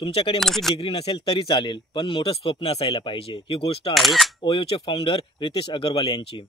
तुमच्याकडे मोठी डिग्री नसेल तरी चालेल, पण मोठं स्वप्न असायला पाहिजे। ही गोष्ट आहे ओयोचे फाउंडर रितेश अग्रवाल यांची।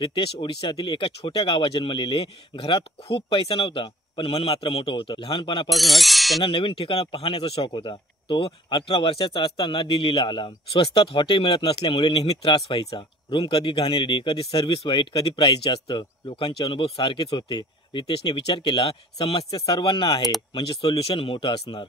रितेश ओडिशातील एका छोट्या गावात जन्मलेले। घरात खूप पैसा नव्हता, पण मन मात्र मोठं होतं। लहानपणापासूनच त्यांना नवीन ठिकाणं पाहण्याचा शौक होता। तो 18 वर्षाचा असताना दिल्लीला आला। स्वस्तात हॉटेल मिळत नसल्यामुळे नेहमी त्रास व्हायचा। रूम कधी घाणेरडी, कधी सर्व्हिस वाईट, कधी प्राइस जास्त। लोकांचे अनुभव सारखेच होते। रितेशने विचार केला, समस्या सर्वांना आहे, म्हणजे सोल्युशन मोठं असणार।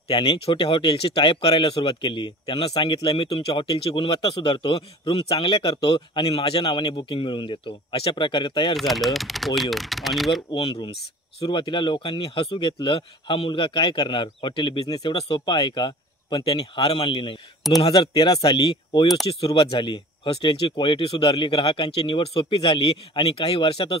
त्याने छोट्या हॉटेलची टाइप करायला सुरुवात केली। त्यांना सांगितलं, मी तुमच्या हॉटेलची गुणवत्ता सुधारतो, रूम चांगल्या करतो आणि माझ्या नावाने बुकिंग मिळवून देतो। अशा प्रकारे तयार झालं OYO on your on rooms. सुरुवातीला लोकांनी हसू घेतलं, हा मुलगा काय करणार, हॉटेल बिझनेस एवढा सोपा आहे का? पण त्यांनी हार मानली नाही। 2013 साली ओयोची सुरुवात झाली। हॉस्टेलची क्वालिटी सुधारली, ग्राहकांची निवड सोपी झाली आणि काही वर्षातच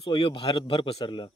ओयो भारतभर पसरलं।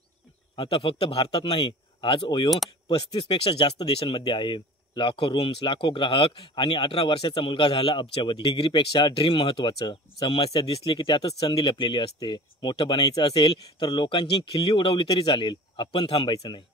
आता फक्त भारतात नाही, आज ओयो 35 पेक्षा जास्त देशांमध्ये आहे। लाखो रूम्स, लाखो ग्राहक आणि 18 वर्षाचा मुलगा झाला अब्जावधी। डिग्रीपेक्षा ड्रीम महत्वाचं। समस्या दिसली की त्यातच संधी लपलेली असते। मोठं बनायचं असेल तर लोकांची खिल्ली उडवली तरी चालेल, आपण थांबायचं नाही।